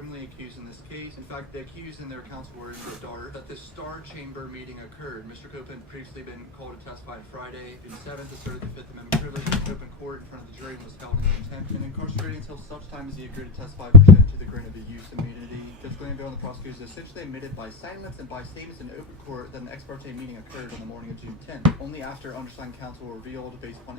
criminally accused in this case. In fact, the accused and their counsel were in the dark that this Star Chamber meeting occurred. Mr. Copeland previously been called to testify on Friday, June 7th, asserted the Fifth Amendment privilege in open court in front of the jury and was held in contempt and incarcerated until such time as he agreed to testify pursuant to the grant of use immunity. Judge Glanville and the prosecutors essentially admitted by silence and by statements in open court that an ex parte meeting occurred on the morning of June 10th, only after undersigned counsel revealed, based upon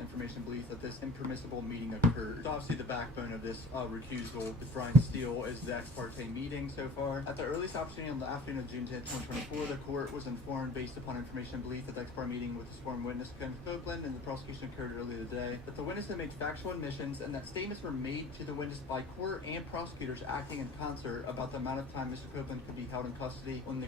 information believed, that this impermissible meeting occurred. So obviously the backbone of this recusal with Brian Steele is the ex parte meeting so far. At the earliest opportunity on the afternoon of June 10th, 2024, the court was informed, based upon information believed, that the ex parte meeting with the sworn witness Kenneth Copeland and the prosecution occurred earlier today, that the witness had made factual admissions and that statements were made to the witness by court and prosecutors acting in concert about the amount of time Mr. Copeland could be held in custody on the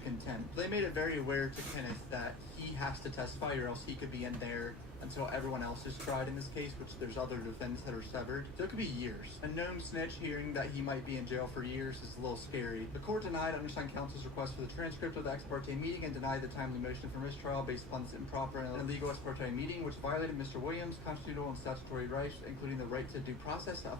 contempt. They made it very aware to Kenneth that he has to testify or else he could be in there until everyone else is tried in this case, which there's other defendants that are severed. So it could be years. A known snitch hearing that he might be in jail for years is a little scary. The court denied undersigned counsel's request for the transcript of the ex parte meeting and denied the timely motion for mistrial based upon this improper and illegal ex parte meeting, which violated Mr. Williams' constitutional and statutory rights, including the right to due process, a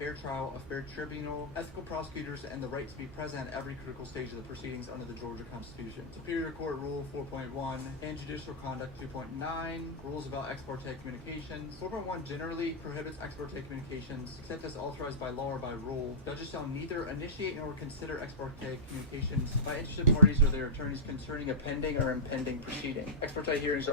fair trial, a fair tribunal, ethical prosecutors, and the right to be present at every critical stage of the proceedings under the Georgia Constitution. Superior Court Rule 4.1 and Judicial Conduct 2.9, rules about ex parte communications. 4.1 generally prohibits ex parte communications except as authorized by law or by rule. Judges shall neither initiate nor consider ex parte communications by interested parties or their attorneys concerning a pending or impending proceeding. Ex parte hearings are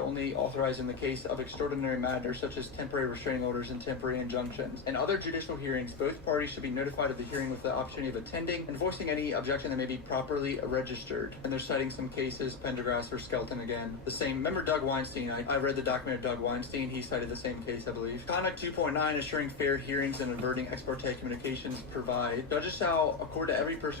only authorized in the case of extraordinary matters such as temporary restraining orders and temporary injunctions. In other judicial hearings, both parties should be notified of the hearing with the opportunity of attending and voicing any objection that may be properly registered. And they're citing some cases, Pendergrass or Skelton again. The same, remember Doug Weinstein? I read the document of Doug Weinstein. He cited the same case, I believe. Conduct 2.9, assuring fair hearings and averting ex parte communications, provide judges shall accord to every person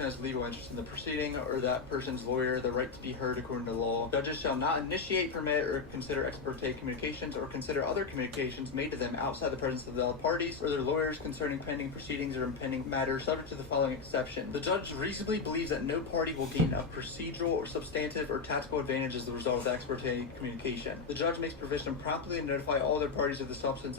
who has legal interest in the proceeding or that person's lawyer the right to be heard according to law. Judges shall not initiate, permit, or consider ex parte communications or consider other communications made to them outside the presence of the other parties or their lawyers concerning pending proceedings or impending matters, subject to the following exception. The judge reasonably believes that no party will gain a procedural or substantive or tactical advantage as the result of the ex parte communication. The judge makes provision to promptly notify all other parties of the substance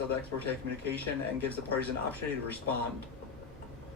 of the ex parte communication and gives the parties an opportunity to respond.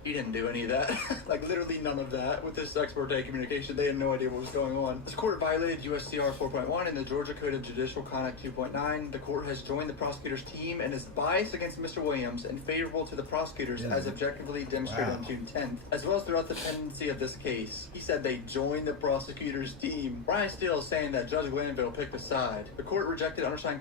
He didn't do any of that. Like literally none of that with this ex parte communication. They had no idea what was going on. This court violated USCR 4.1 and the Georgia Code of Judicial Conduct 2.9. The court has joined the prosecutor's team and is biased against Mr. Williams and favorable to the prosecutors as objectively demonstrated on June 10th, as well as throughout the pendency of this case. He said they joined the prosecutor's team. Brian Steele is saying that Judge Glanville picked a side. The court rejected undersigned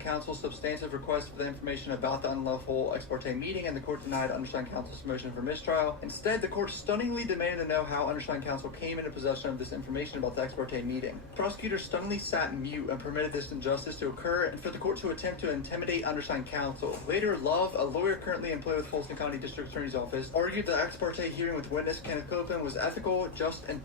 counsel's substantive request for the information about the unlawful ex parte meeting, and the court denied undersigned counsel's motion for mistrial. Instead, the court stunningly demanded to know how undersigned counsel came into possession of this information about the ex parte meeting. Prosecutors stunningly sat mute and permitted this injustice to occur and for the court to attempt to intimidate undersigned counsel. Later, Love, a lawyer currently employed with Fulton County District Attorney's Office, argued the ex parte hearing with witness Kenneth Copeland was ethical, just, and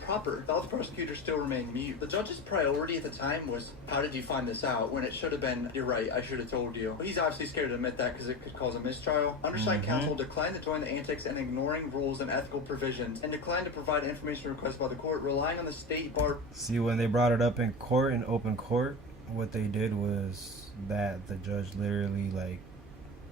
proper, while the prosecutor still remained mute. The judge's priority at the time was, how did you find this out? When it should have been, you're right, I should have told you. But he's obviously scared to admit that because it could cause a mistrial. Undersigned counsel declined to join the antics and ignoring rules and ethical provisions, and declined to provide information requested by the court, relying on the state bar. See, when they brought it up in court, in open court, what they did was that the judge literally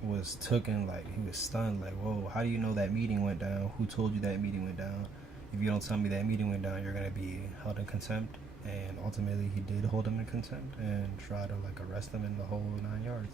was taken, he was stunned, whoa, how do you know that meeting went down? Who told you that meeting went down? If you don't tell me that meeting went down, you're going to be held in contempt. And ultimately he did hold him in contempt and try to arrest him in the whole 9 yards.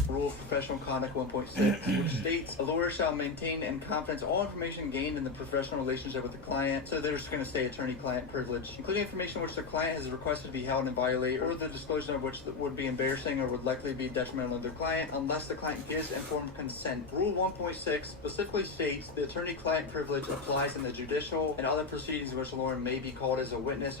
Rule of Professional Conduct 1.6, which states a lawyer shall maintain in confidence all information gained in the professional relationship with the client. So they're just going to say attorney-client privilege, including information which the client has requested to be held and violate, or the disclosure of which would be embarrassing or would likely be detrimental to the client, unless the client gives informed consent. Rule 1.6 specifically states the attorney-client privilege applies in the judicial and other proceedings in which a lawyer may be called as a witness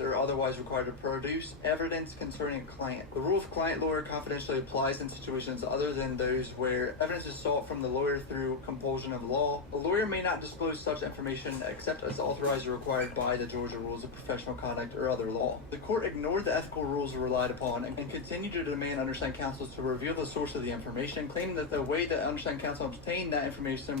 or otherwise required to produce evidence concerning a client. The rule of client-lawyer confidentiality applies in situations other than those where evidence is sought from the lawyer through compulsion of law. A lawyer may not disclose such information except as authorized or required by the Georgia Rules of Professional Conduct or other law. The court ignored the ethical rules relied upon and continued to demand undersigned counsel to reveal the source of the information, claiming that the way that undersigned counsel obtained that information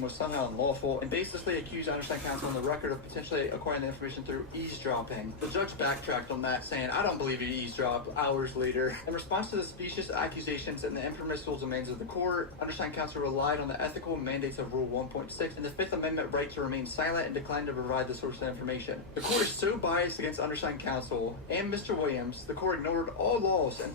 was somehow unlawful, and baselessly accused undersigned counsel on the record of potentially acquiring the information through eavesdropping. The judge backtracked on that, saying, I don't believe he eavesdropped, hours later. In response to the specious accusations and the impermissible demands demands of the court. Undersigned counsel relied on the ethical mandates of Rule 1.6 and the Fifth Amendment right to remain silent and declined to provide the source of information. The court is so biased against undersigned counsel and Mr. Williams, the court ignored all laws and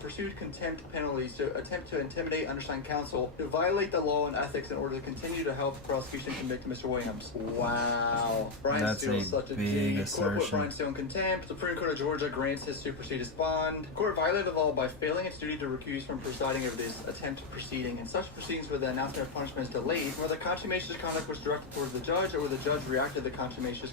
pursued contempt penalties to attempt to intimidate undersigned counsel to violate the law and ethics in order to continue to help the prosecution convict Mr. Williams. Wow. Brian Steele is such a genius. Court put Brian Steele in contempt. Supreme Court of Georgia grants his superseded bond. Court violated the law by failing its duty to recuse from presiding over this attempt proceeding, and such proceedings where the announcement of punishment is delayed, where the contumacious conduct was directed towards the judge, or where the judge reacted to the contumacious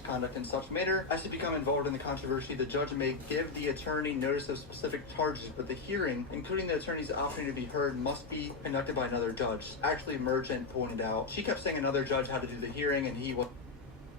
conduct in such manner as to become involved in the controversy. The judge may give the attorney notice of specific charges, but the hearing, including the attorney's opportunity to be heard, must be conducted by another judge. Actually, Merchant pointed out. She kept saying another judge had to do the hearing, and he was.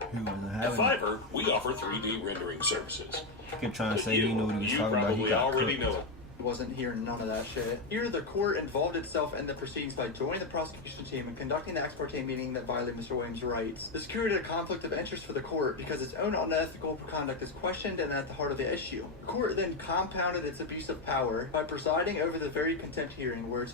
At Fiverr, we offer 3D rendering services. He kept trying to say he knew what he was talking about. He got already cooked. know. Wasn't hearing none of that shit. Here, the court involved itself in the proceedings by joining the prosecution team and conducting the ex parte meeting that violated Mr. Williams' rights. This created a conflict of interest for the court because its own unethical conduct is questioned and at the heart of the issue. The court then compounded its abuse of power by presiding over the very contempt hearing where its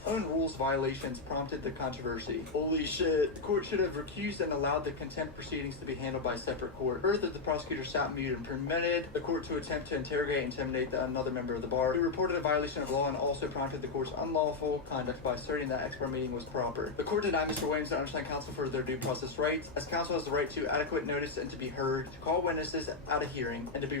own rules violations prompted the controversy. Holy shit. The court should have recused and allowed the contempt proceedings to be handled by a separate court. Further, the prosecutor sat mute and permitted the court to attempt to interrogate and intimidate another member of the bar who reported a violation of law and also prompted the court's unlawful conduct by asserting that ex parte meeting was proper. The court denied Mr. Williams and undersigned counsel for their due process rights, as counsel has the right to adequate notice and to be heard, to call witnesses at a hearing, and to be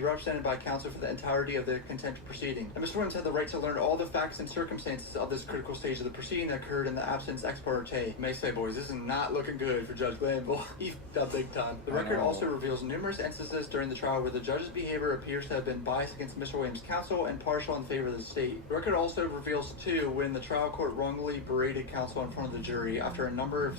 represented by counsel for the entirety of the contempt proceeding. And Mr. Williams had the right to learn all the facts and circumstances of this critical stage of the proceeding that occurred in the absence ex parte. May say, boys, this is not looking good for Judge Glanville. He got big time. The record also reveals numerous instances during the trial where the judge's behavior appears to have been biased against Mr. Williams' counsel and partial in favor of the state. The record also reveals, too, when the trial court wrongly berated counsel in front of the jury. After a number of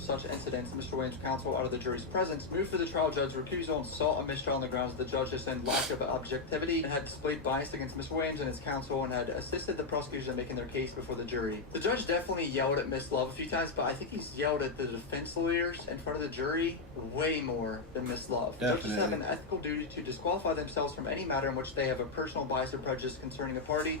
such incidents, Mr. Williams' counsel, out of the jury's presence, moved for the trial judge's recusal and sought a mistrial on the grounds that the judge has shown lack of objectivity and had displayed bias against Mr. Williams and his counsel and had assisted the prosecution in making their case before the jury. The judge definitely yelled at Miss Love a few times, but I think he's yelled at the defense lawyers in front of the jury way more than Miss Love. Definitely. Judges have an ethical duty to disqualify themselves from any matter in which they have a personal bias or prejudice concerning a party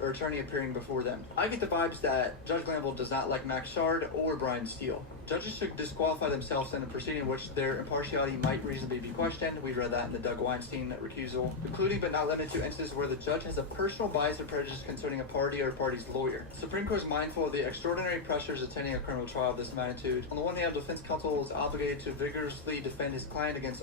or attorney appearing before them. I get the vibes that Judge Glanville does not like Max Shard or Brian Steele. Judges should disqualify themselves in a proceeding in which their impartiality might reasonably be questioned. We read that in the Doug Weinstein recusal, including but not limited to instances where the judge has a personal bias or prejudice concerning a party or a party's lawyer. The Supreme Court is mindful of the extraordinary pressures attending a criminal trial of this magnitude. On the one hand, defense counsel is obligated to vigorously defend his client against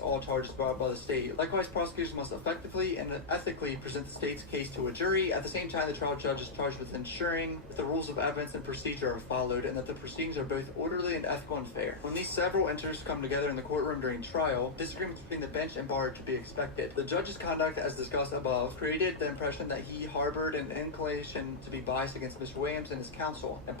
all charges brought by the state. Likewise, prosecutors must effectively and ethically present the state's case to a jury. At the same time, the trial judge is charged with ensuring that the rules of evidence and procedure are followed and that the proceedings are both orderly and ethical and fair. When these several interests come together in the courtroom during trial, disagreements between the bench and bar are to be expected. The judge's conduct, as discussed above, created the impression that he harbored an inclination to be biased against Mr. Williams and his counsel, and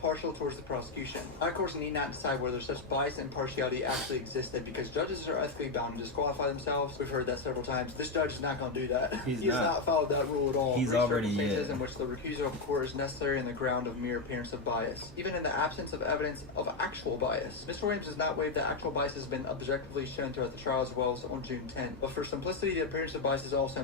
partial towards the prosecution. I, of course, need not decide whether such bias and partiality actually existed, because judges are ethically bound to disqualify themselves. We've heard that several times. This judge is not going to do that. He has not followed that rule at all. He's already in which the recusal of court is necessary on the ground of mere appearance of bias, even in the absence of evidence of actual bias. Mr. Williams does not waive that actual bias has been objectively shown throughout the trial as well as on June 10th. But for simplicity, the appearance of bias is also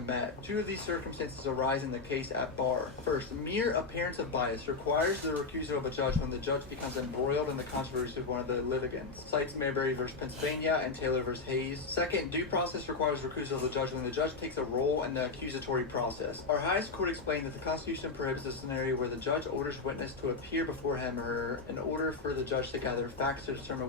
met. Two of these circumstances arise in the case at bar. First, mere appearance of bias requires the recusal of a judge when the judge becomes embroiled in the controversy of one of the litigants. Cites Mayberry v. Pennsylvania and Taylor v. Hayes. Second, due process requires recusal of the judge when the judge takes a role in the accusatory process. Our highest court explained that the Constitution prohibits a scenario where the judge orders witness to appear before him or her in order for the judge to gather facts to determine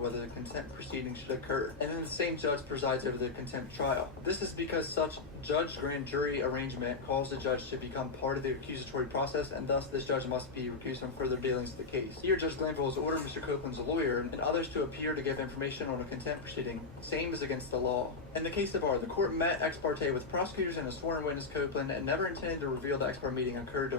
whether the contempt proceeding should occur, and then the same judge presides over the contempt trial. This is because such judge-grand jury arrangement calls the judge to become part of the accusatory process, and thus this judge must be recused from further dealings with the case. Here, Judge Glanville has ordered Mr. Copeland's lawyer and others to appear to give information on a contempt proceeding, same as against the law. In the case of bar, the court met ex parte with prosecutors and a sworn witness, Copeland, and never intended to reveal the ex parte meeting occurred to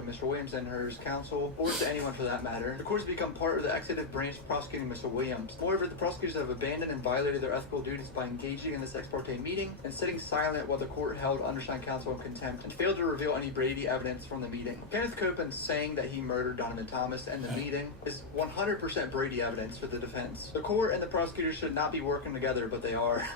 Mr. Williams and her counsel, or to anyone for that matter. The court has become part of the executive branch prosecuting Mr. Williams. Moreover, the prosecutors have abandoned and violated their ethical duties by engaging in this ex parte meeting and sitting silent while the court held undersigned counsel in contempt and failed to reveal any Brady evidence from the meeting. Kenneth Copeland saying that he murdered Donovan Thomas in the meeting is 100% Brady evidence for the defense. The court and the prosecutors should not be working together, but they are.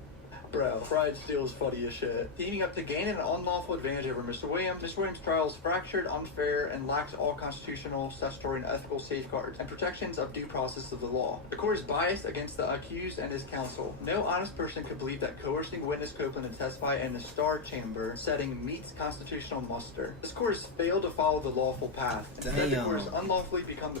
Bro, Brian Steele's funny as shit. Teaming up to gain an unlawful advantage over Mr. Williams. Mr. Williams' trial is fractured, unfair, and lacks all constitutional, statutory, and ethical safeguards and protections of due process of the law. The court is biased against the accused and his counsel. No honest person could believe that coercing witness Copeland to testify in the Star Chamber setting meets constitutional muster. This court has failed to follow the lawful path. Instead, the court has unlawfully become the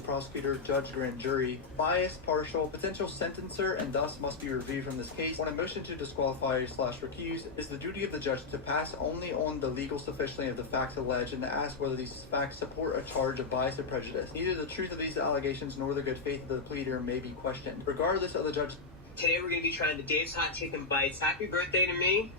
prosecutor, judge, grand jury, biased, partial, potential sentencer, and thus must be reviewed from this case. On a motion to disqualify/recuse, it is the duty of the judge to pass only on the legal sufficiency of the facts alleged and to ask whether these facts support a charge of bias or prejudice. Neither the truth of these allegations nor the good faith of the pleader may be questioned. Regardless of the judge. Today we're going to be trying the Dave's Hot Chicken Bites. Happy birthday to me.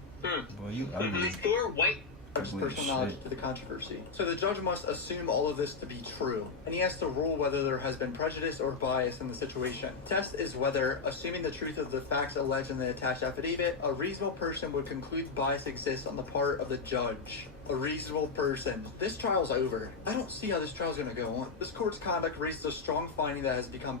Boy, you ugly. Store white. Personal knowledge to the controversy. So the judge must assume all of this to be true, and he has to rule whether there has been prejudice or bias in the situation. The test is whether, assuming the truth of the facts alleged in the attached affidavit, a reasonable person would conclude bias exists on the part of the judge. A reasonable person. This trial's over. I don't see how this trial's gonna go on. This court's conduct raises a strong finding that has become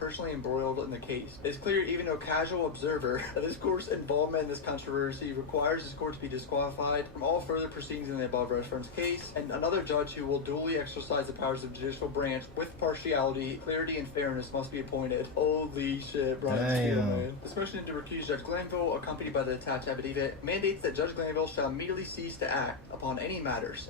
personally embroiled in the case. It is clear even to a casual observer that this court's involvement in this controversy requires this court to be disqualified from all further proceedings in the above referenced case, and another judge who will duly exercise the powers of the judicial branch with partiality, clarity, and fairness must be appointed. Holy shit, Brian Steele, man. This motion to recuse Judge Glanville, accompanied by the attached affidavit, mandates that Judge Glanville shall immediately cease to act upon any matters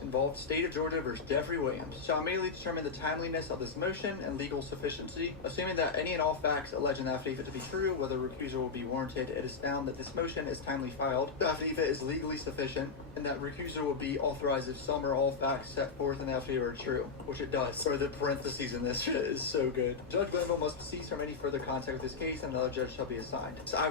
involved State of Georgia versus Jeffrey Williams, shall immediately determine the timeliness of this motion and legal sufficiency. Assuming that any and all facts alleged in the affidavit to be true, whether recusal will be warranted, it is found that this motion is timely filed, the affidavit is legally sufficient, and that recusal will be authorized if some or all facts set forth in the affidavit are true, which it does. Or the parentheses in this shit is so good. Judge Glanville must cease from any further contact with this case, and another judge shall be assigned. So I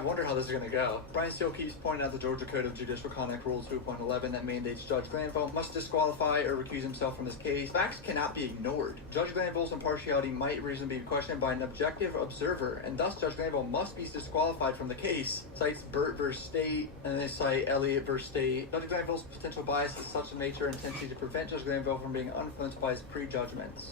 wonder how this is going to go. Brian Steele keeps pointing out the Georgia Code of Judicial Conduct Rule 2.11 that mandates Judge Glanville must disqualify or recuse himself from this case. Facts cannot be ignored. Judge Glanville's impartiality might reasonably be questioned by an objective observer, and thus Judge Glanville must be disqualified from the case. Cites Burt versus State, and they cite Elliott versus State. Judge Glanville's potential bias is such a nature and tendency to prevent Judge Glanville from being influenced by his prejudgments.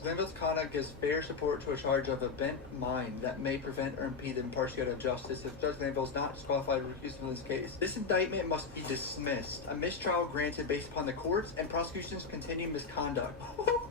Glanville's conduct gives fair support to a charge of a bent mind that may prevent or impede the impartiality of justice if Judge Glanville is not disqualified or recused from this case. This indictment must be dismissed. A mistrial granted based upon the court's and prosecution's continued misconduct.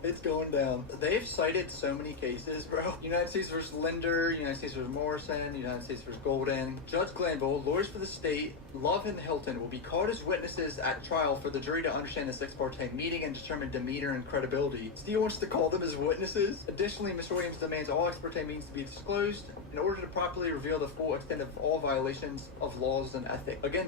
It's going down. They've cited so many cases, bro. United States versus Linder, United States versus Morrison, United States versus Golden. Judge Glanville, lawyers for the state, Love and Hilton will be called as witnesses at trial for the jury to understand the ex parte meeting and determine demeanor and credibility. Steele wants to call them as witnesses. Additionally, Mr. Williams demands all ex parte meetings to be disclosed in order to properly reveal the full extent of all violations of laws and ethics. Again,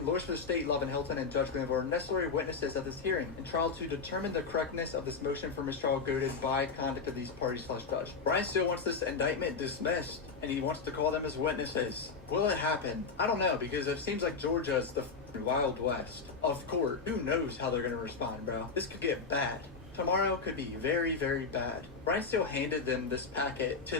lawyers for the state, Love and Hilton, and Judge Glanville are necessary witnesses at this hearing and trial to determine the correctness of this motion for mistrial goaded by conduct of these parties/judge. Brian Steele wants this indictment dismissed, and he wants to call them as witnesses. Will it happen? I don't know, because it seems like Georgia is the Wild West of court. Who knows how they're going to respond, bro? This could get bad. Tomorrow could be very, very bad. Brian Steele handed them this packet to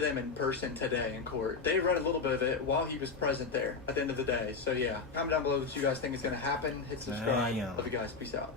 them in person today in court. They read a little bit of it while he was present there at the end of the day. So yeah, comment down below what you guys think is going to happen. Hit subscribe. Love you guys. Peace out.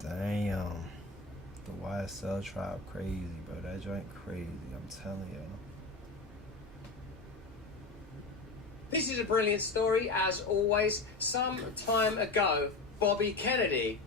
Damn. The YSL trial crazy, bro. That joint crazy. I'm telling you. This is a brilliant story, as always. Some time ago, Bobby Kennedy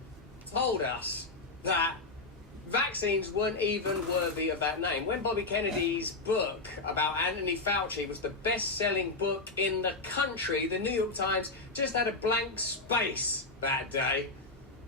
told us that vaccines weren't even worthy of that name. When Bobby Kennedy's book about Anthony Fauci was the best-selling book in the country, the New York Times just had a blank space that day.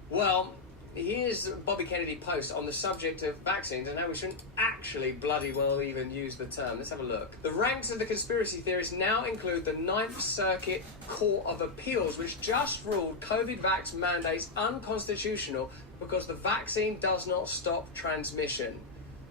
Well, here's Bobby Kennedy post on the subject of vaccines and how we shouldn't actually bloody well even use the term. Let's have a look. The ranks of the conspiracy theorists now include the Ninth Circuit Court of Appeals, which just ruled COVID vax mandates unconstitutional because the vaccine does not stop transmission.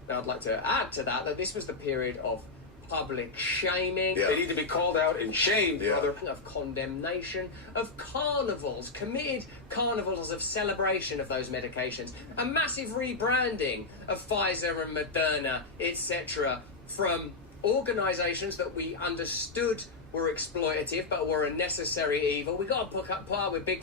Now, I'd like to add to that that this was the period of public shaming. They need to be called out and shamed, brother. Of condemnation, of carnivals, committed carnivals of celebration of those medications, a massive rebranding of Pfizer and Moderna, etc., from organisations that we understood were exploitative but were a necessary evil. We got to put up with Big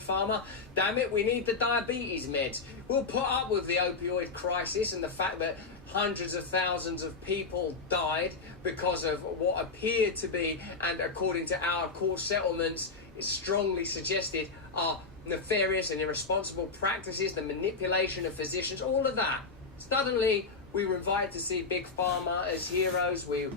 Pharma. Damn it, we need the diabetes meds. We'll put up with the opioid crisis and the fact that hundreds of thousands of people died because of what appeared to be, and according to our court settlements, is strongly suggested, are nefarious and irresponsible practices, the manipulation of physicians, all of that. Suddenly, we were invited to see Big Pharma as heroes. We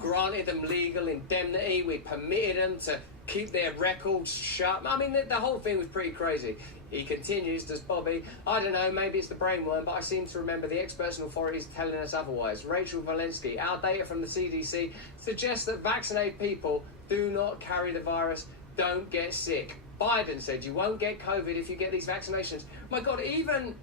granted them legal indemnity. We permitted them to keep their records shut. I mean, the whole thing was pretty crazy. He continues, does Bobby? I don't know, maybe it's the brainworm, but I seem to remember the experts and authorities telling us otherwise. Rachel Walensky, our data from the CDC suggests that vaccinated people do not carry the virus, don't get sick. Biden said you won't get COVID if you get these vaccinations. My God, even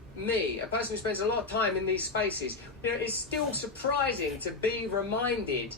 me, a person who spends a lot of time in these spaces, it's still surprising to be reminded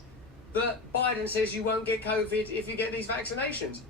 that Biden says you won't get COVID if you get these vaccinations.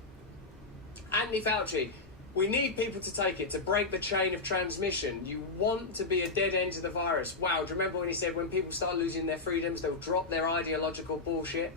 Anthony Fauci, we need people to take it to break the chain of transmission. You want to be a dead end to the virus. Wow, do you remember when he said when people start losing their freedoms, they'll drop their ideological bullshit?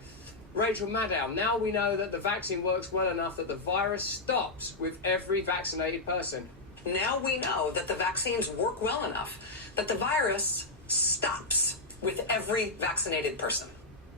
Rachel Maddow, now we know that the vaccine works well enough that the virus stops with every vaccinated person. Now we know that the vaccines work well enough that the virus stops with every vaccinated person.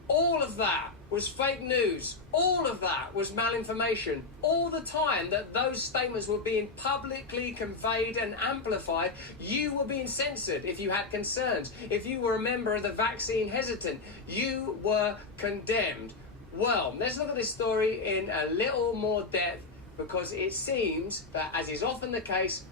All of that was fake news. All of that was malinformation. All the time that those statements were being publicly conveyed and amplified, you were being censored if you had concerns. If you were a member of the vaccine hesitant, you were condemned. Well, let's look at this story in a little more depth, because it seems that, as is often the case,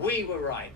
we were right.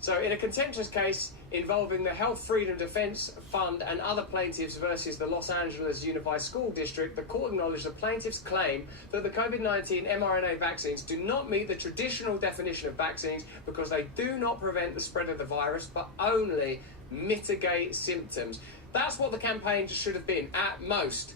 So in a contentious case involving the Health Freedom Defense Fund and other plaintiffs versus the Los Angeles Unified School District, the court acknowledged the plaintiffs' claim that the COVID-19 mRNA vaccines do not meet the traditional definition of vaccines because they do not prevent the spread of the virus, but only mitigate symptoms. That's what the campaign should have been, at most.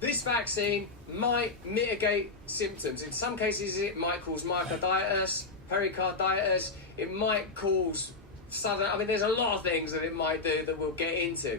This vaccine might mitigate symptoms. In some cases, it might cause myocarditis, pericarditis. It might cause sudden... I mean, there's a lot of things that it might do that we'll get into.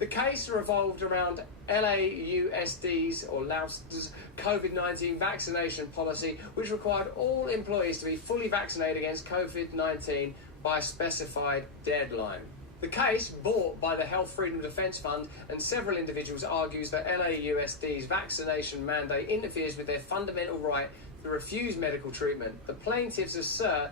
The case revolved around LAUSD's, or LAUSD's, COVID-19 vaccination policy, which required all employees to be fully vaccinated against COVID-19 by a specified deadline. The case, brought by the Health Freedom Defense Fund and several individuals, argues that LAUSD's vaccination mandate interferes with their fundamental right to refuse medical treatment. The plaintiffs assert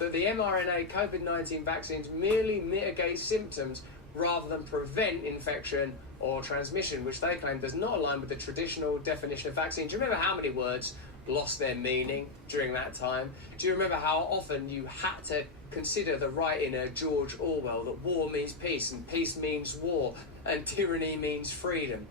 that the mRNA COVID-19 vaccines merely mitigate symptoms rather than prevent infection or transmission, which they claim does not align with the traditional definition of vaccine. Do you remember how many words lost their meaning during that time? Do you remember how often you had to consider the writing of George Orwell, that war means peace and peace means war and tyranny means freedom?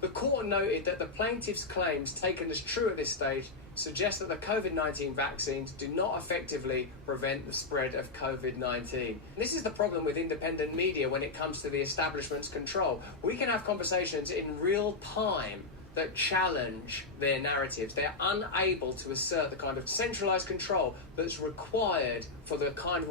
The court noted that the plaintiff's claims, taken as true at this stage, suggest that the COVID-19 vaccines do not effectively prevent the spread of COVID-19. This is the problem with independent media when it comes to the establishment's control. We can have conversations in real time that challenge their narratives. They're unable to assert the kind of centralised control that's required for the kind of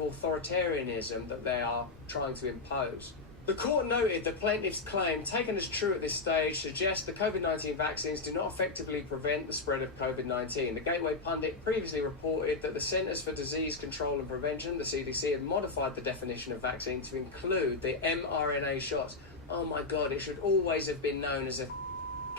authoritarianism that they are trying to impose. The court noted the plaintiff's claim, taken as true at this stage, suggests the COVID-19 vaccines do not effectively prevent the spread of COVID-19. The Gateway Pundit previously reported that the Centers for Disease Control and Prevention, the CDC, had modified the definition of vaccine to include the mRNA shots. Oh my God, it should always have been known as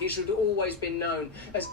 It should have always been known as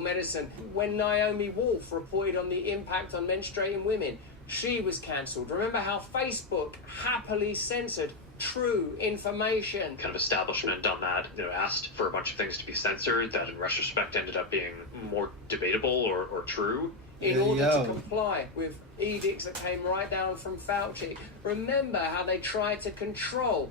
medicine. When Naomi Wolf reported on the impact on menstruating women, she was cancelled. Remember how Facebook happily censored true information? Kind of establishment done that, asked for a bunch of things to be censored that in retrospect ended up being more debatable or true. In order to comply with edicts that came right down from Fauci. Remember how they tried to control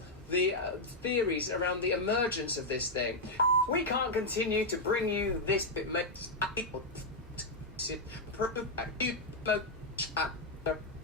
the theories around the emergence of this thing. We can't continue to bring you this bit.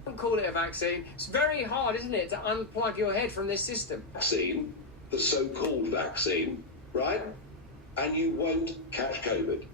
Don't call it a vaccine. It's very hard, isn't it, to unplug your head from this system. Vaccine, the so-called vaccine, right? And you won't catch COVID.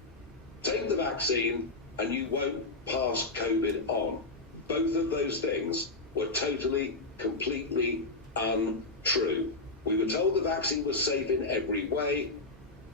Take the vaccine and you won't pass COVID on. Both of those things were totally, completely untrue. We were told the vaccine was safe in every way.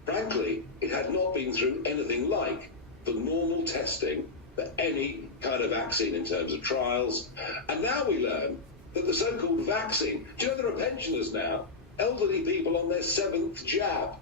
Frankly, it had not been through anything like the normal testing for any kind of vaccine in terms of trials. And now we learn that the so-called vaccine, do you know there are pensioners now elderly people on their 7th jab.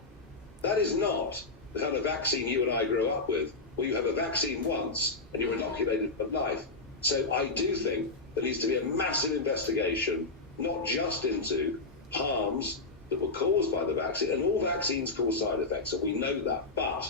That is not the kind of vaccine you and I grew up with, where you have a vaccine once and you're inoculated for life. So I do think there needs to be a massive investigation, not just into harms that were caused by the vaccine, and all vaccines cause side effects, and we know that, but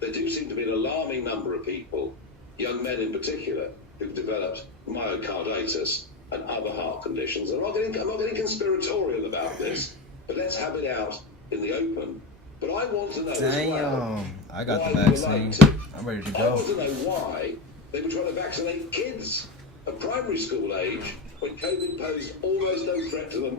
there do seem to be an alarming number of people, young men in particular, who've developed myocarditis and other heart conditions. And I'm not getting conspiratorial about this, but let's have it out in the open. But I want to know as well, I got the why you were vaccine. like to. I'm ready to I go. want to know why they were trying to vaccinate kids at primary school age when COVID posed almost no threat to them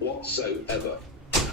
whatsoever.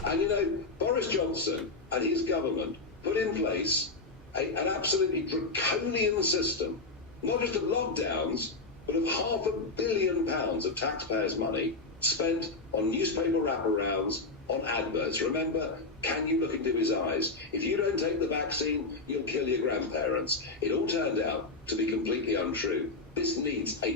And you know, Boris Johnson and his government put in place an absolutely draconian system, not just of lockdowns, but of £500 million of taxpayers' money spent on newspaper wraparounds, on adverts. Remember, can you look into his eyes? If you don't take the vaccine, you'll kill your grandparents. It all turned out to be completely untrue. This needs a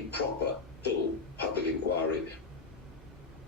proper, full public inquiry.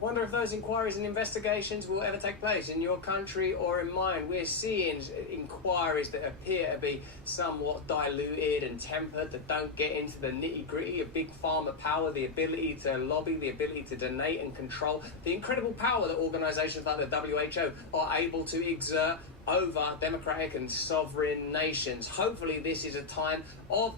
Wonder if those inquiries and investigations will ever take place in your country or in mine. We're seeing inquiries that appear to be somewhat diluted and tempered, that don't get into the nitty-gritty of big pharma power, the ability to lobby, the ability to donate and control, the incredible power that organisations like the WHO are able to exert over democratic and sovereign nations. Hopefully this is a time of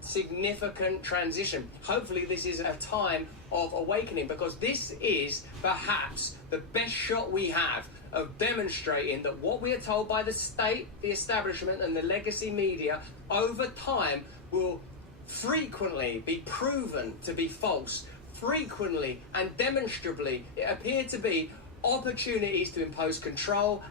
significant transition. Hopefully this is a time of awakening, because this is perhaps the best shot we have of demonstrating that what we are told by the state, the establishment and the legacy media over time will frequently be proven to be false. Frequently and demonstrably appear to be opportunities to impose control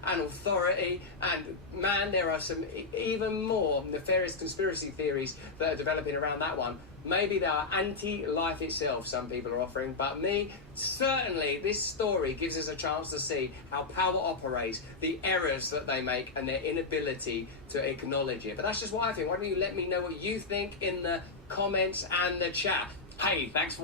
and authority, and man, there are some even more nefarious conspiracy theories that are developing around that one. Maybe they are anti-life itself, some people are offering, but me, certainly this story gives us a chance to see how power operates, the errors that they make and their inability to acknowledge it. But that's just what I think. Why don't you let me know what you think in the comments and the chat. Hey, thanks for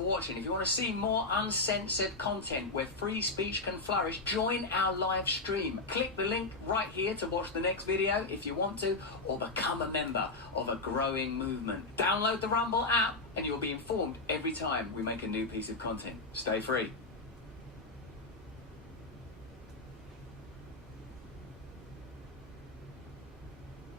watching. If you want to see more uncensored content where free speech can flourish, join our live stream. Click the link right here to watch the next video if you want to, or become a member of a growing movement. Download the Rumble app and you'll be informed every time we make a new piece of content. Stay free.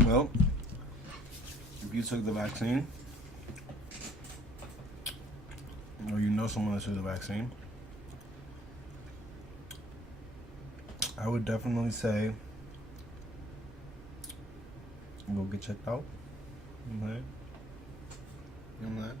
Well, if you took the vaccine, or you know someone that took the vaccine, I would definitely say go get checked out. You know what I'm saying?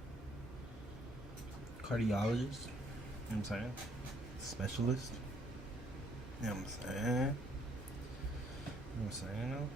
Cardiologist. You know what I'm saying? Specialist. You know what I'm saying? You know what I'm saying? Though?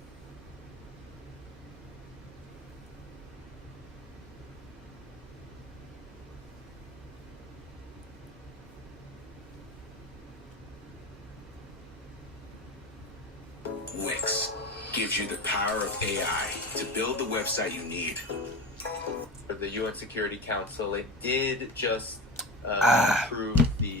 Wix gives you the power of AI to build the website you need. For the UN Security Council, it did just approve the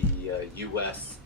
U.S.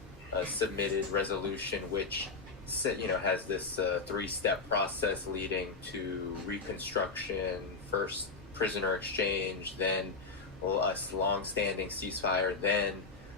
Submitted resolution, which has this three-step process leading to reconstruction, first prisoner exchange, then a long-standing ceasefire, then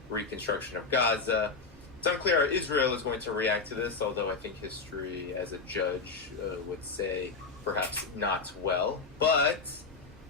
reconstruction of Gaza. It's unclear how Israel is going to react to this, although I think history as a judge would say perhaps not well. But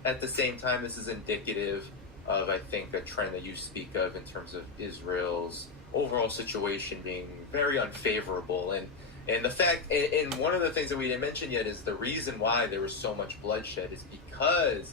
at the same time, this is indicative of, I think, a trend that you speak of in terms of Israel's overall situation being very unfavorable. And the fact, and one of the things that we didn't mention yet is the reason why there was so much bloodshed is because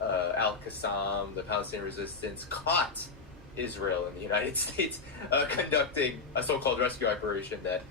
Al-Qassam, the Palestinian resistance, caught Israel and the United States conducting a so-called rescue operation that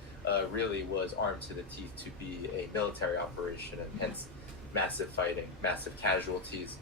really was armed to the teeth to be a military operation, and hence massive fighting, massive casualties.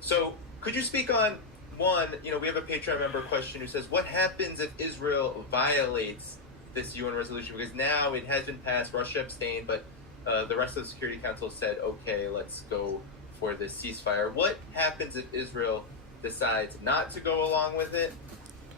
So could you speak on, one, we have a Patreon member question who says, what happens if Israel violates this UN resolution? Because now it has been passed, Russia abstained, but the rest of the Security Council said, okay, let's go for this ceasefire. What happens if Israel decides not to go along with it?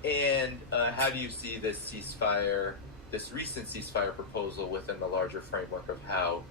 And how do you see this ceasefire, this recent ceasefire proposal within the larger framework of how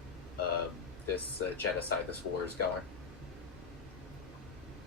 this genocide, this war is going?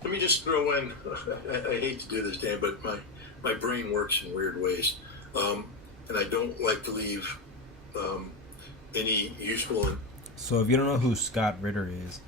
Let me just throw in, I hate to do this, Dan, but my brain works in weird ways. And I don't like to leave any useful... So if you don't know who Scott Ritter is,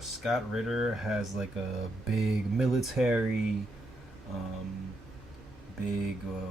Scott Ritter has like a big military,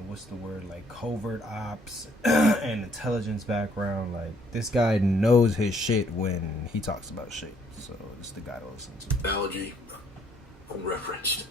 what's the word, like covert ops and intelligence background. Like, this guy knows his shit when he talks about shit. So it's the guy to listen to. Analogy unreferenced.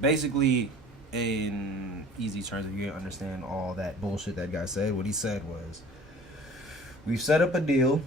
Basically, in easy terms, if you can understand all that bullshit that guy said, what he said was, we've set up a deal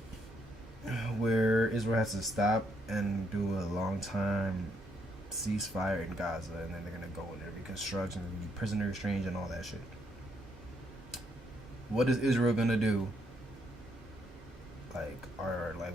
where Israel has to stop and do a long time ceasefire in Gaza, and then they're gonna go in there, reconstruction, and prisoner exchange, and all that shit. What is Israel gonna do?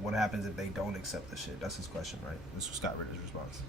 What happens if they don't accept the shit? That's his question, right? This was Scott Ritter's response.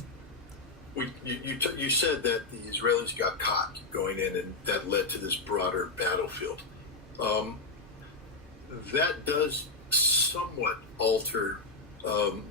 You said that the Israelis got caught going in, and that led to this broader battlefield. That does somewhat alter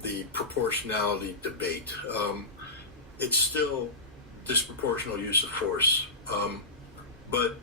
the proportionality debate. It's still disproportional use of force, but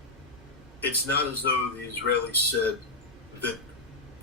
it's not as though the Israelis said that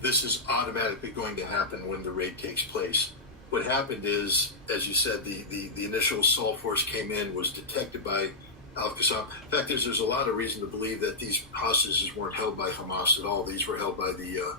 this is automatically going to happen when the raid takes place. What happened is, as you said, the initial assault force came in, was detected by Al-Qassam. In fact, there's a lot of reason to believe that these hostages weren't held by Hamas at all. These were held by the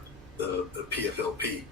PFLP.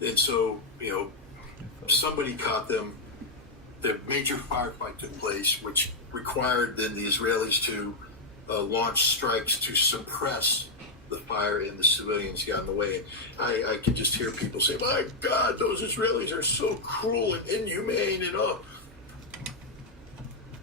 And so, somebody caught them. The major firefight took place, which required then the Israelis to launch strikes to suppress the fire, and the civilians got in the way. I could just hear people say, my God, those Israelis are so cruel and inhumane and all.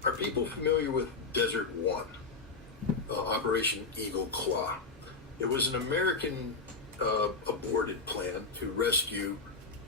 Are people familiar with Desert One, Operation Eagle Claw? It was an American aborted plan to rescue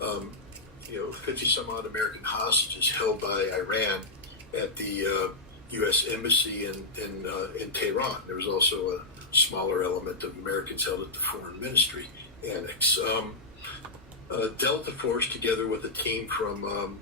50-some-odd American hostages held by Iran at the U.S. Embassy in Tehran. There was also a smaller element of Americans held at the Foreign Ministry Annex. Delta Force, together with a team from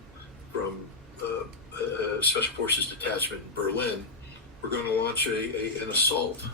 Special Forces Detachment in Berlin, were going to launch an assault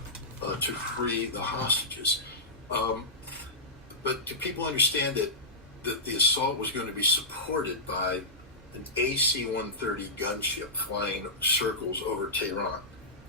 to free the hostages. But do people understand that the assault was going to be supported by an AC-130 gunship flying circles over Tehran?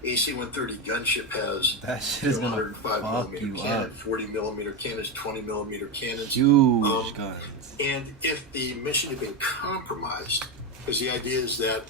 AC-130 gunship has 105 millimeter cannon, 40 millimeter cannons, 20 millimeter cannons. Huge guns. And if the mission had been compromised, because the idea is that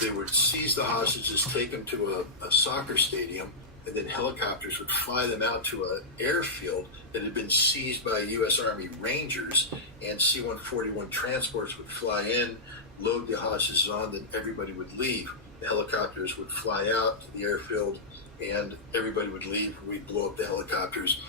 they would seize the hostages, take them to a soccer stadium, and then helicopters would fly them out to an airfield that had been seized by U.S. Army Rangers, and C-141 transports would fly in, load the hostages on, then everybody would leave. The helicopters would fly out to the airfield, and everybody would leave. We'd blow up the helicopters,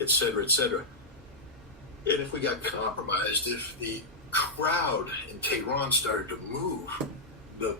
et cetera, et cetera. And if we got compromised, if the crowd in Tehran started to move, the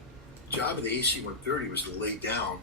job of the AC-130 was to lay down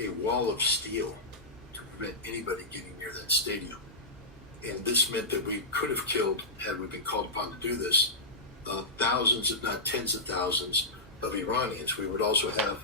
a wall of steel to prevent anybody getting near that stadium. And this meant that we could have killed, had we been called upon to do this, thousands, if not tens of thousands, of Iranians. We would also have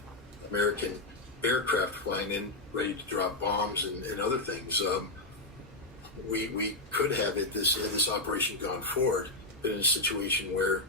American aircraft flying in, ready to drop bombs and other things. We could have, had this operation gone forward, been in a situation where,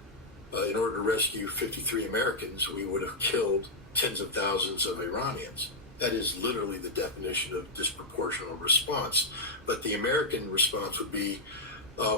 in order to rescue 53 Americans, we would have killed tens of thousands of Iranians. That is literally the definition of disproportional response. But the American response would be,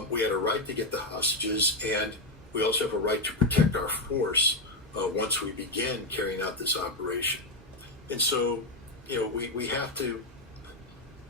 we had a right to get the hostages, and we also have a right to protect our force once we begin carrying out this operation. And so, we have to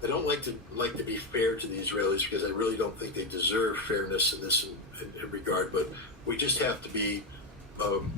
I don't like to be fair to the Israelis because I really don't think they deserve fairness in this in regard. But we just have to be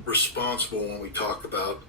responsible when we talk about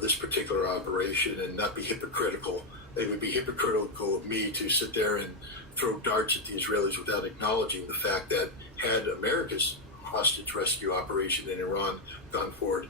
this particular operation and not be hypocritical. It would be hypocritical of me to sit there and throw darts at the Israelis without acknowledging the fact that had America's hostage rescue operation in Iran gone forward,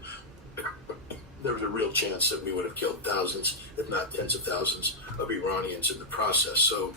there was a real chance that we would have killed thousands, if not tens of thousands, of Iranians in the process. So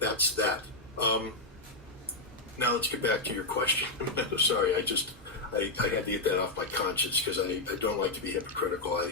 that's that. Now let's get back to your question. Sorry, I had to get that off my conscience because I don't like to be hypocritical.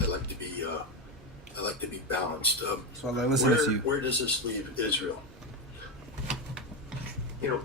I like to be balanced. So I listen to you. Where does this leave Israel?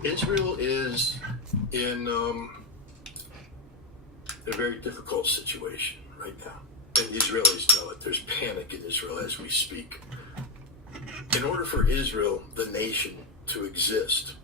Israel is in a very difficult situation right now. And the Israelis know it. There's panic in Israel as we speak. In order for Israel, the nation, to exist,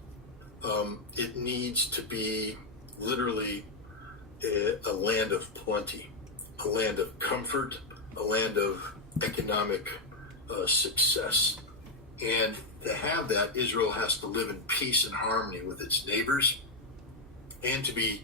it needs to be literally a land of plenty, a land of comfort, a land of economic success. And to have that, Israel has to live in peace and harmony with its neighbors and to be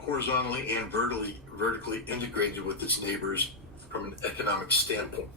horizontally and vertically integrated with its neighbors from an economic standpoint.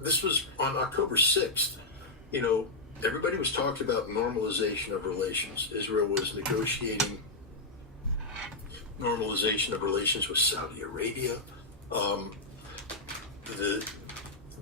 This was on October 6th. Everybody was talking about normalization of relations. Israel was negotiating normalization of relations with Saudi Arabia.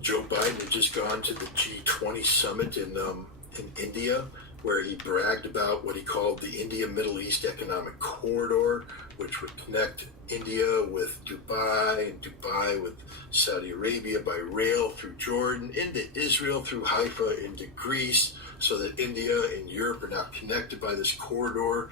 Joe Biden had just gone to the G20 summit in India, where he bragged about what he called the India-Middle East Economic Corridor, which would connect India with Dubai and Dubai with Saudi Arabia by rail through Jordan, into Israel through Haifa, into Greece, so that India and Europe are now connected by this corridor.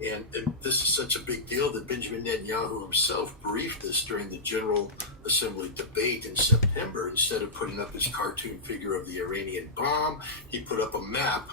And this is such a big deal that Benjamin Netanyahu himself briefed this during the General Assembly debate in September. Instead of putting up his cartoon figure of the Iranian bomb, he put up a map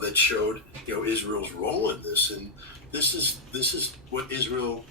that showed Israel's role in this. And this is what Israel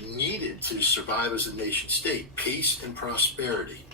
needed to survive as a nation state: peace and prosperity.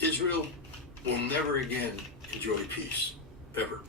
Israel will never again enjoy peace, ever.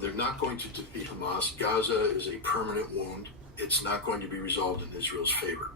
They're not going to defeat Hamas. Gaza is a permanent wound. It's not going to be resolved in Israel's favor.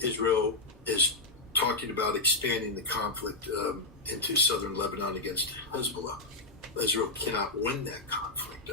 Israel is talking about expanding the conflict into southern Lebanon against Hezbollah. Israel cannot win that conflict.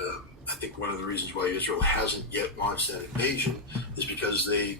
I think one of the reasons why Israel hasn't yet launched that invasion is because they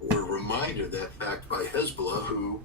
were reminded that fact by Hezbollah, who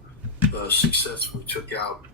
successfully took out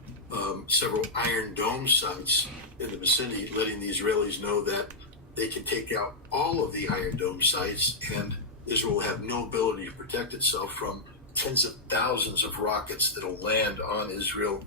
several Iron Dome sites in the vicinity, letting the Israelis know that they can take out all of the Iron Dome sites and Israel will have no ability to protect itself from tens of thousands of rockets that will land on Israel,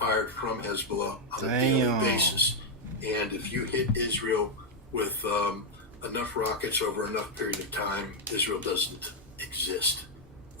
fired from Hezbollah on a daily basis. And if you hit Israel with enough rockets over enough period of time, Israel doesn't exist.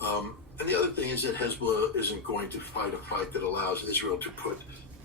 And the other thing is that Hezbollah isn't going to fight a fight that allows Israel to put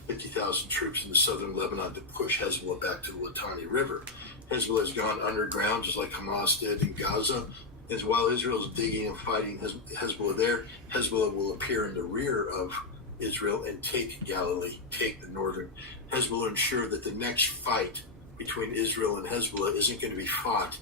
50,000 troops in the southern Lebanon to push Hezbollah back to the Litani River. Hezbollah has gone underground just like Hamas did in Gaza. As while Israel is digging and fighting Hezbollah there, Hezbollah will appear in the rear of Israel and take Galilee, take the northern. Hezbollah will ensure that the next fight between Israel and Hezbollah isn't going to be fought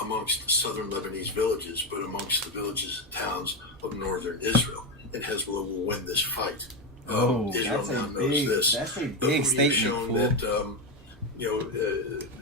amongst southern Lebanese villages, but amongst the villages and towns of northern Israel. And Hezbollah will win this fight. Israel now knows this. That's a big statement. Shown that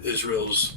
Israel's.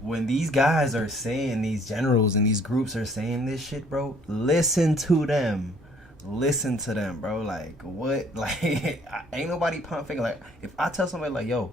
When these guys are saying, these generals and these groups are saying this shit, bro, listen to them. Listen to them, bro. Like, what? Like, ain't nobody pump finger. Like, if I tell somebody, like, yo,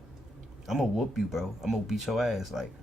I'm gonna whoop you, bro. I'm gonna beat your ass. Like,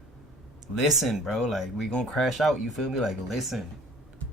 listen, bro. Like, we gonna crash out. You feel me? Like, listen.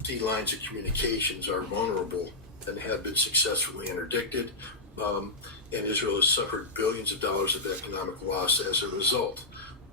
Sea lines of communications are vulnerable and have been successfully interdicted. And Israel has suffered billions of dollars of economic loss as a result.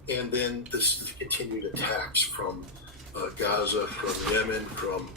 And then this continued attacks from Gaza, from Yemen, from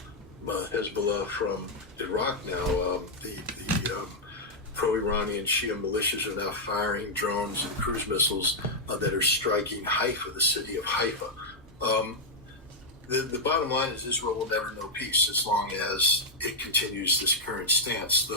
Hezbollah, from Iraq now. The pro-Iranian Shia militias are now firing drones and cruise missiles that are striking Haifa, the city of Haifa. the bottom line is Israel will never know peace as long as it continues this current stance.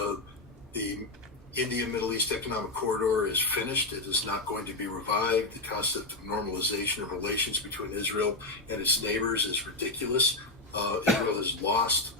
The India-Middle East Economic Corridor is finished. It is not going to be revived. The concept of normalization of relations between Israel and its neighbors is ridiculous. Israel has lost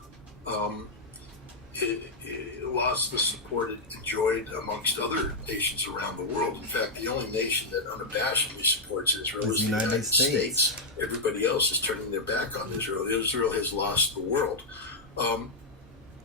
lost the support it enjoyed amongst other nations around the world. In fact, the only nation that unabashedly supports Israel is the United States. Everybody else is turning their back on Israel. Israel has lost the world,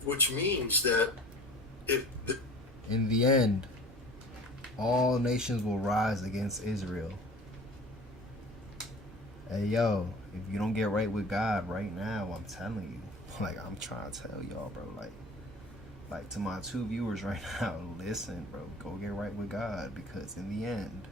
which means that in the end, all nations will rise against Israel. Hey, yo, if you don't get right with God right now, I'm telling you, like, I'm trying to tell y'all, bro, like to my 2 viewers right now, listen, bro, go get right with God, because in the end,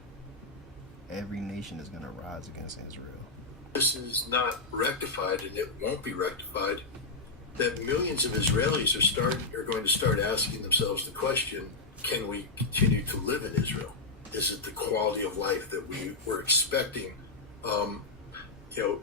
every nation is going to rise against Israel. This is not rectified, and it won't be rectified, that millions of Israelis are going to start asking themselves the question, can we continue to live in Israel? Is it the quality of life that we were expecting?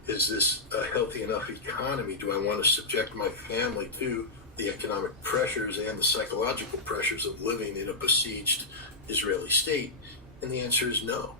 Is this a healthy enough economy? Do I want to subject my family to the economic pressures and the psychological pressures of living in a besieged Israeli state? And the answer is no.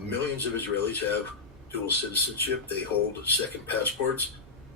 Millions of Israelis have dual citizenship. They hold second passports.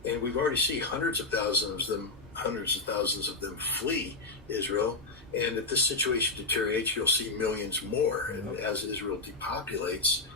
And we've already seen hundreds of thousands of them flee Israel. And if this situation deteriorates, you'll see millions more. And as Israel depopulates,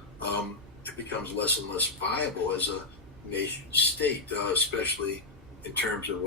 it becomes less and less viable as a nation state, especially in terms of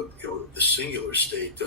the singular state.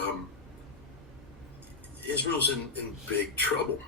Israel's in big trouble.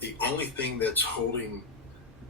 The only thing that's holding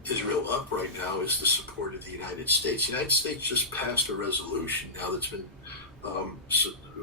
Israel up right now is the support of the United States. The United States just passed a resolution now that's been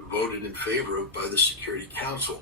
voted in favor of by the Security Council.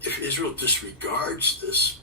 If Israel disregards this,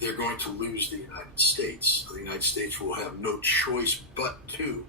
they're going to lose the United States. The United States will have no choice but to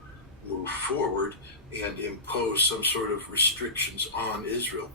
move forward and impose some sort of restrictions on Israel.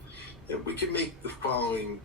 And we can make the following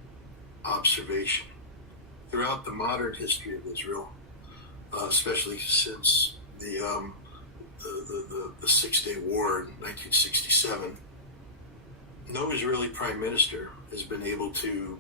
observation. Throughout the modern history of Israel, especially since the Six-Day War in 1967, no Israeli prime minister has been able to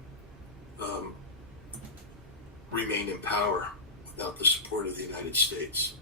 remain in power without the support of the United States.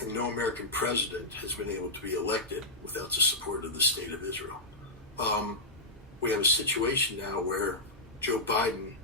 And no American president has been able to be elected without the support of the state of Israel. We have a situation now where Joe Biden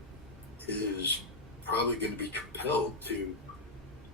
is probably going to be compelled to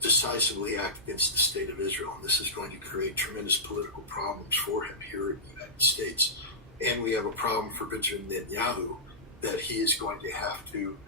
decisively act against the state of Israel. And this is going to create tremendous political problems for him here in the United States. And we have a problem for Benjamin Netanyahu that he is going to have to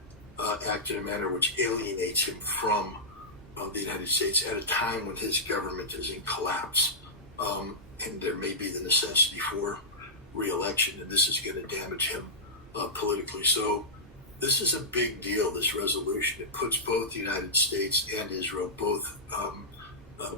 act in a manner which alienates him from the United States at a time when his government is in collapse. And there may be the necessity for re-election, and this is going to damage him politically. So this is a big deal, this resolution. It puts both the United States and Israel, both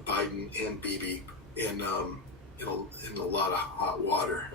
Biden and Bibi, in a lot of hot water,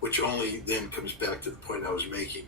which only then comes back to the point I was making.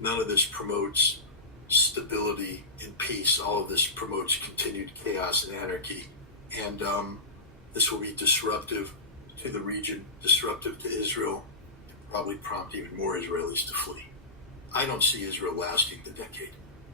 None of this promotes stability and peace. All of this promotes continued chaos and anarchy. And this will be disruptive to the region, disruptive to Israel, and probably prompt even more Israelis to flee. I don't see Israel lasting the decade.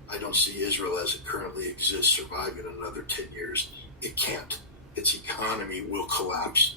I don't see Israel as it currently exists surviving another 10 years. It can't. Its economy will collapse.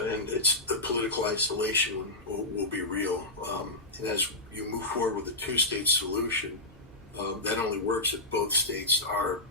And the political isolation will be real. And as you move forward with a two-state solution, that only works if both states are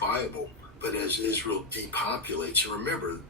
viable. But as Israel depopulates, and remember,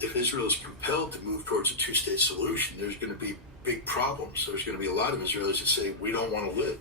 if Israel is compelled to move towards a two-state solution, there's going to be big problems. There's going to be a lot of Israelis that say, we don't want to live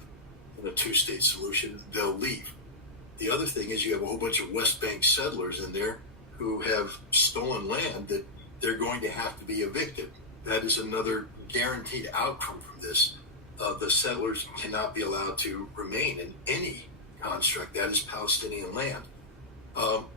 in a two-state solution. They'll leave. The other thing is you have a whole bunch of West Bank settlers in there who have stolen land that they're going to have to be evicted. That is another guaranteed outcome from this. The settlers cannot be allowed to remain in any construct. That is Palestinian land.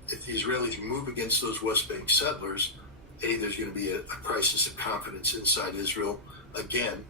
If the Israelis move against those West Bank settlers, there's going to be a crisis of confidence inside Israel. Again,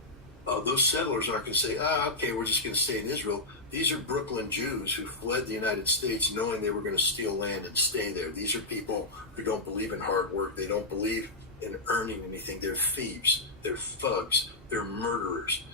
those settlers aren't going to say, okay, we're just going to stay in Israel. These are Brooklyn Jews who fled the United States knowing they were going to steal land and stay there. These are people who don't believe in hard work. They don't believe in earning anything. They're thieves. They're thugs. They're murderers.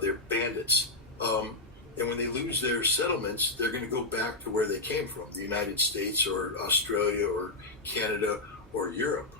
They're bandits. And when they lose their settlements, they're going to go back to where they came from, the United States or Australia or Canada or Europe.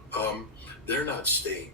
They're not staying.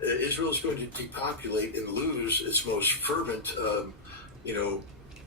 Israel is going to depopulate and lose its most fervent,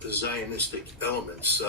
Zionistic elements,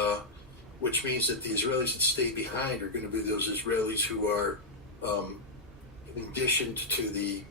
which means that the Israelis that stay behind are going to be those Israelis who are conditioned to the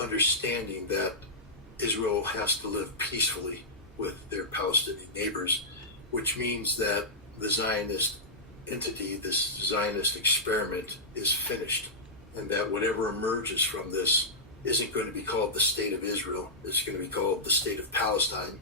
understanding that Israel has to live peacefully with their Palestinian neighbors, which means that the Zionist entity, this Zionist experiment, is finished, and that whatever emerges from this isn't going to be called the State of Israel. It's going to be called the State of Palestine.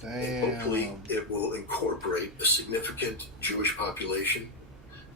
Damn. And hopefully it will incorporate a significant Jewish population,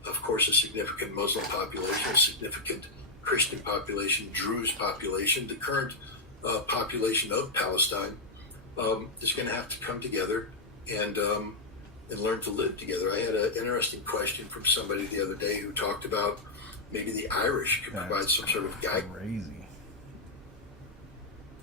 of course a significant Muslim population, a significant Christian population, Druze population. The current population of Palestine is going to have to come together and learn to live together. I had an interesting question from somebody the other day who talked about maybe the Irish could provide some sort of guide. Crazy.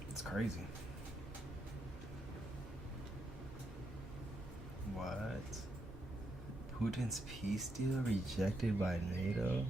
It's crazy. What? Putin's peace deal rejected by NATO?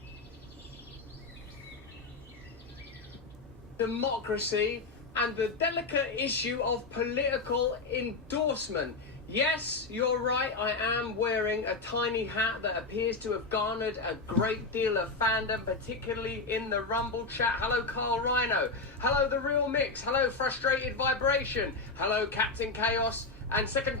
Democracy and the delicate issue of political endorsement. Yes, you're right, I am wearing a tiny hat that appears to have garnered a great deal of fandom, particularly in the Rumble chat. Hello, Carl Rhino. Hello, The Real Mix. Hello, Frustrated Vibration. Hello, Captain Chaos. And second,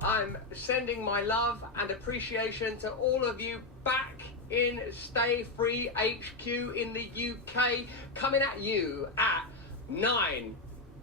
I'm sending my love and appreciation to all of you back in Stay Free HQ in the UK, coming at you at 9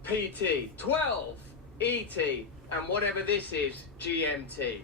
PT, 12 ET, and whatever this is, GMT.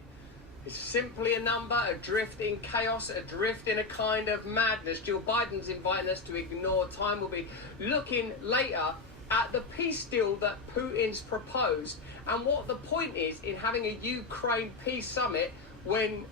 It's simply a number, adrift in chaos, adrift in a kind of madness. Jill Biden's inviting us to ignore time. We'll be looking later at the peace deal that Putin's proposed and what the point is in having a Ukraine peace summit when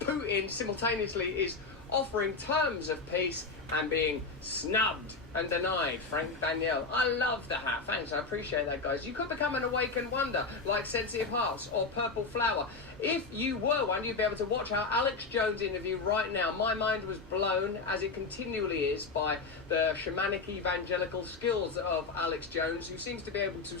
Putin simultaneously is offering terms of peace and being snubbed and denied. Frank Danielle, I love the hat. Thanks, I appreciate that, guys. You could become an awakened wonder, like Sensitive Hearts or Purple Flower. If you were one, you'd be able to watch our Alex Jones interview right now. My mind was blown, as it continually is, by the shamanic evangelical skills of Alex Jones, who seems to be able to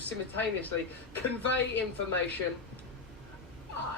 simultaneously convey information,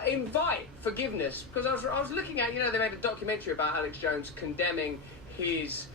invite forgiveness. Because I was looking at, they made a documentary about Alex Jones condemning his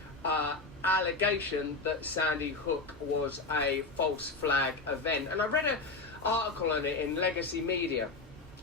allegation that Sandy Hook was a false flag event. And I read an article on it in Legacy Media,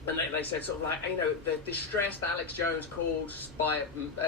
and they said sort of like, the distress that Alex Jones caused by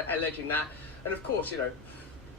alleging that. And of course,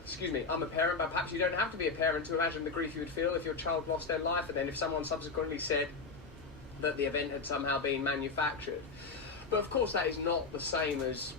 excuse me, I'm a parent, but perhaps you don't have to be a parent to imagine the grief you would feel if your child lost their life, and then if someone subsequently said that the event had somehow been manufactured. But of course that is not the same as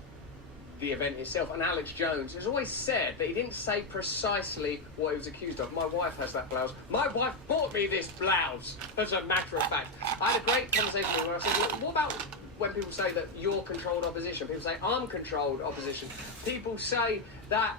the event itself. And Alex Jones has always said that he didn't say precisely what he was accused of. My wife has that blouse. My wife bought me this blouse, as a matter of fact. I had a great conversation with her where I said, what about when people say that you're controlled opposition? People say I'm controlled opposition. People say that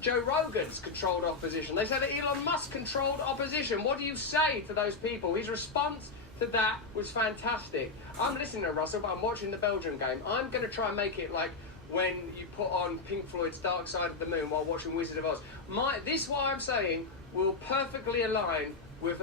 Joe Rogan's controlled opposition. They say that Elon Musk controlled opposition. What do you say to those people? His response to that was fantastic. I'm listening to Russell, but I'm watching the Belgium game. I'm going to try and make it like when you put on Pink Floyd's Dark Side of the Moon while watching Wizard of Oz. This, what I'm saying, will perfectly align with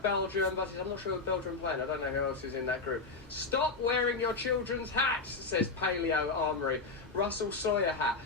Belgium versus, I'm not sure what Belgium playing, I don't know who else is in that group. Stop wearing your children's hats, says Paleo Armory. Russell Sawyer hat.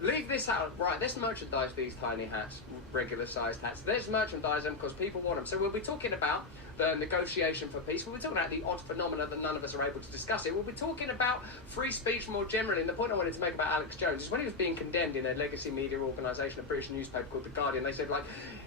Leave this out. Right, let's merchandise these tiny hats, regular sized hats. Let's merchandise them because people want them. So we'll be talking about the negotiation for peace. We'll be talking about the odd phenomena that none of us are able to discuss it. We'll be talking about free speech more generally. And the point I wanted to make about Alex Jones is when he was being condemned in a legacy media organisation, a British newspaper called The Guardian, they said,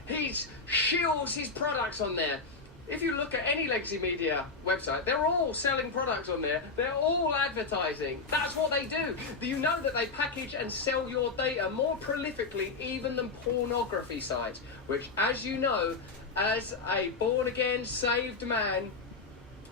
he shields his products on there. If you look at any legacy media website, they're all selling products on there. They're all advertising. That's what they do. Do you know that they package and sell your data more prolifically even than pornography sites? Which, as you know, as a born-again, saved man,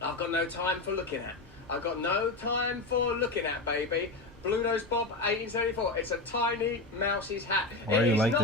I've got no time for looking at. I've got no time for looking at, baby. Blue Nose Bob, 1874. It's a tiny mouse's hat. Why are you like this?